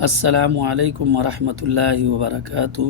السلام علیکم ورحمۃ اللہ وبرکاتہ۔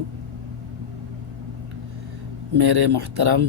میرے محترم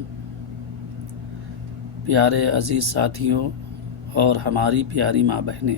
پیارے عزیز ساتھیوں اور ہماری پیاری ماں بہنیں،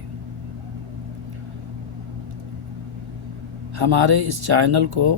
ہمارے اس چینل کو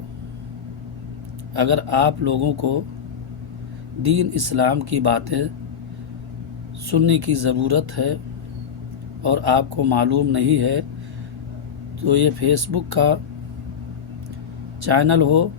اگر آپ لوگوں کو دین اسلام کی باتیں سننے کی ضرورت ہے اور آپ کو معلوم نہیں ہے تو یہ فیس بک کا چینل ہو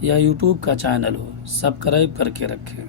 یا یوٹیوب کا چینل ہو، سبسکرائب کر کے رکھیں۔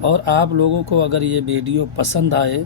اور آپ لوگوں کو اگر یہ ویڈیو پسند آئے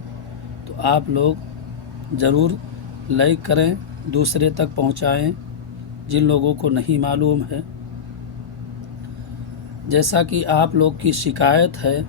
تو آپ لوگ ضرور لائک کریں، دوسرے تک پہنچائیں جن لوگوں کو نہیں معلوم ہے۔ جیسا کہ آپ لوگ کی شکایت ہے،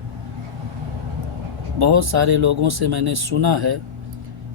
بہت سارے لوگوں سے میں نے سنا ہے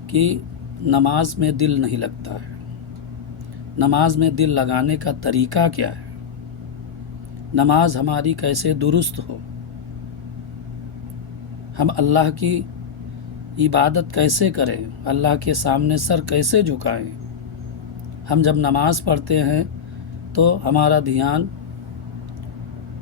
کہ نماز میں دل نہیں لگتا ہے۔ نماز میں دل لگانے کا طریقہ کیا ہے؟ نماز ہماری کیسے درست ہو؟ ہم اللہ کی عبادت کیسے کریں؟ اللہ کے سامنے سر کیسے جھکائیں؟ ہم جب نماز پڑھتے ہیں تو ہمارا دھیان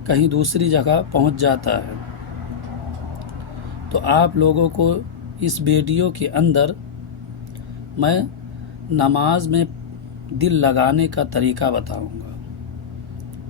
کہیں دوسری جگہ پہنچ جاتا ہے۔ تو آپ لوگوں کو اس ویڈیو کے اندر میں نماز میں دل لگانے کا طریقہ بتاؤں گا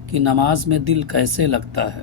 کہ نماز میں دل کیسے لگتا ہے۔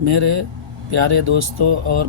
میرے پیارے دوستوں اور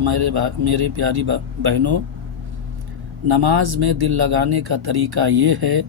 میرے پیاری بہنوں، نماز میں دل لگانے کا طریقہ یہ ہے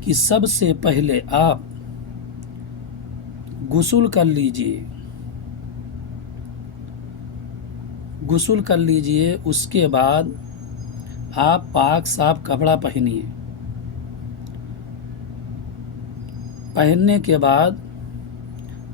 کہ سب سے پہلے آپ غسل کر لیجئے۔ غسل کر لیجئے، اس کے بعد آپ پاک صاف کپڑا پہنیے۔ پہننے کے بعد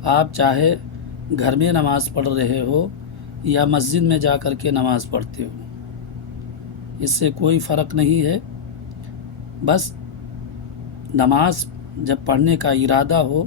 آپ چاہے گھر میں نماز پڑھ رہے ہو یا مسجد میں جا کر کے نماز پڑھتے ہو، اس سے کوئی فرق نہیں ہے۔ بس نماز جب پڑھنے کا ارادہ ہو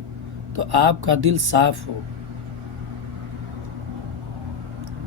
تو آپ کا دل صاف ہو۔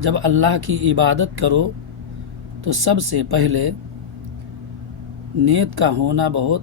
جب اللہ کی عبادت کرو تو سب سے پہلے نیت کا ہونا بہت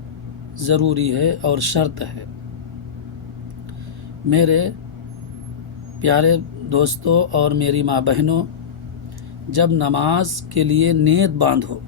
ضروری ہے اور شرط ہے۔ میرے پیارے دوستوں اور میری ماں بہنوں، جب نماز کے لیے نیت باندھو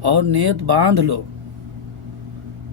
اور نیت باندھ لو،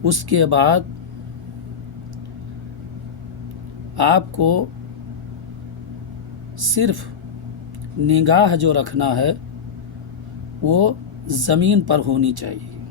اس کے بعد آپ کو صرف نگاہ جو رکھنا ہے وہ زمین پر ہونی چاہیے۔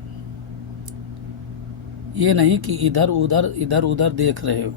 یہ نہیں کہ ادھر ادھر دیکھ رہے ہو،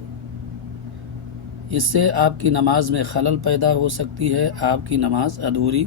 اس سے آپ کی نماز میں خلل پیدا ہو سکتی ہے، آپ کی نماز ادھوری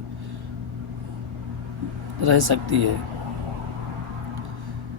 رہ سکتی ہے۔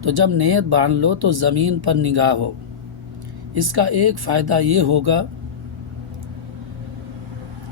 تو جب نیت باندھ لو تو زمین پر نگاہ ہو۔ اس کا ایک فائدہ یہ ہوگا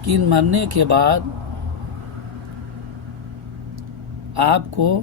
کہ مرنے کے بعد آپ کو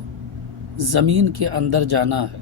زمین کے اندر جانا ہے۔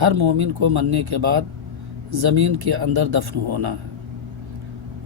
ہر مومن کو مرنے کے بعد زمین کے اندر دفن ہونا ہے۔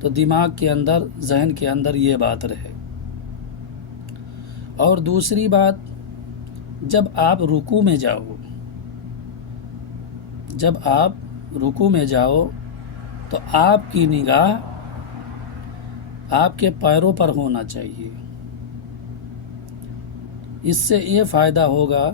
تو دماغ کے اندر، ذہن کے اندر یہ بات رہے۔ اور دوسری بات، جب آپ رکوع میں جاؤ تو آپ کی نگاہ آپ کے پیروں پر ہونا چاہیے۔ اس سے یہ فائدہ ہوگا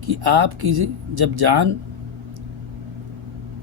کہ آپ کی جب جان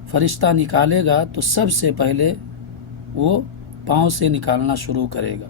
فرشتہ نکالے گا تو سب سے پہلے وہ پاؤں سے نکالنا شروع کرے گا۔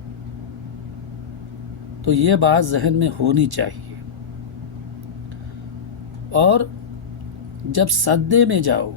تو یہ بات ذہن میں ہونی چاہیے۔ اور جب سجدے میں جاؤ،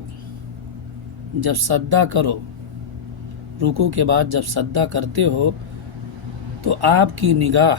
جب سجدہ کرو، رکوع کے بعد جب سجدہ کرتے ہو تو آپ کی نگاہ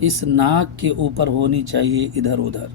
اس ناک کے اوپر ہونی چاہیے، ادھر ادھر۔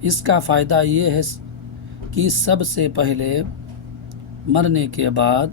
اس کا فائدہ یہ ہے کہ سب سے پہلے مرنے کے بعد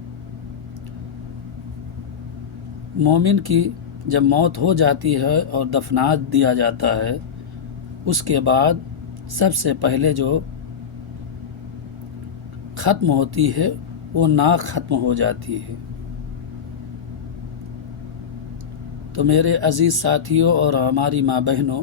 مومن کی جب موت ہو جاتی ہے اور دفنا دیا جاتا ہے، اس کے بعد سب سے پہلے جو ختم ہوتی ہے وہ ناک ختم ہو جاتی ہے۔ تو میرے عزیز ساتھیوں اور ہماری ماں بہنوں،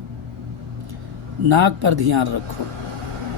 ناک پر دھیان رکھو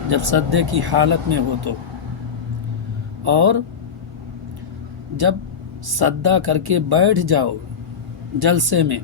جب سجدے کی حالت میں ہو تو، اور جب سجدہ کر کے بیٹھ جاؤ جلسے میں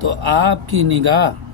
تو آپ کی نگاہ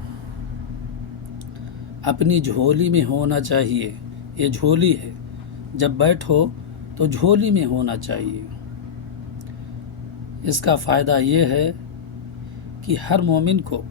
اپنی جھولی میں ہونا چاہیے. یہ جھولی ہے، جب بیٹھو تو جھولی میں ہونا چاہیے. اس کا فائدہ یہ ہے کہ ہر مومن کو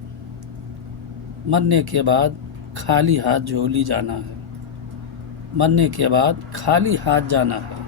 مرنے کے بعد خالی ہاتھ جھولی جانا ہے. مرنے کے بعد خالی ہاتھ جانا ہے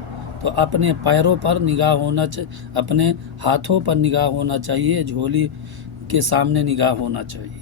تو اپنے پیروں پر نگاہ ہونا چاہیے، اپنے ہاتھوں پر نگاہ ہونا چاہیے، جھولی کے سامنے نگاہ ہونا چاہیے.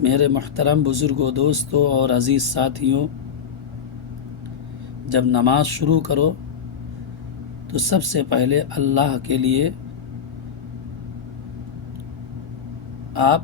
میرے محترم بزرگوں، دوستوں اور عزیز ساتھیوں، جب نماز شروع کرو تو سب سے پہلے اللہ کے لیے آپ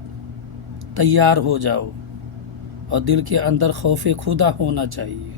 تیار ہو جاؤ، اور دل کے اندر خوف خدا ہونا چاہیے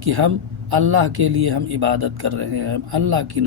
کہ ہم اللہ کے لیے ہم عبادت کر رہے ہیں، اللہ کی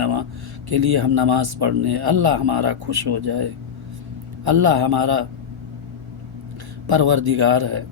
کے لیے ہم نماز پڑھنے، اللہ ہمارا خوش ہو جائے، اللہ ہمارا پروردگار ہے.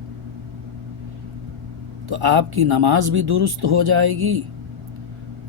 تو آپ کی نماز بھی درست ہو جائے گی،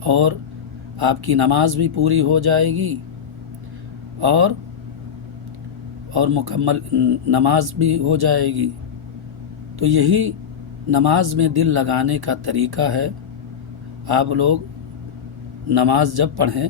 اور آپ کی نماز بھی پوری ہو جائے گی، اور مکمل نماز بھی ہو جائے گی. تو یہی نماز میں دل لگانے کا طریقہ ہے. آپ لوگ نماز جب پڑھیں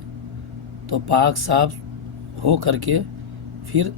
تو پاک صاف ہو کر کے پھر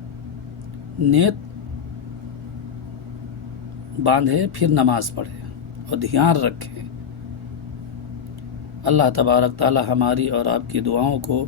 نیت باندھے، پھر نماز پڑھیں اور دھیان رکھیں. اللہ تبارک تعالی ہماری اور آپ کی دعاؤں کو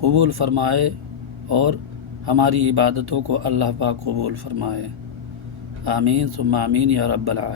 قبول فرمائے، اور ہماری عبادتوں کو اللہ پاک قبول فرمائے. آمین ثم آمین یا رب العالمین.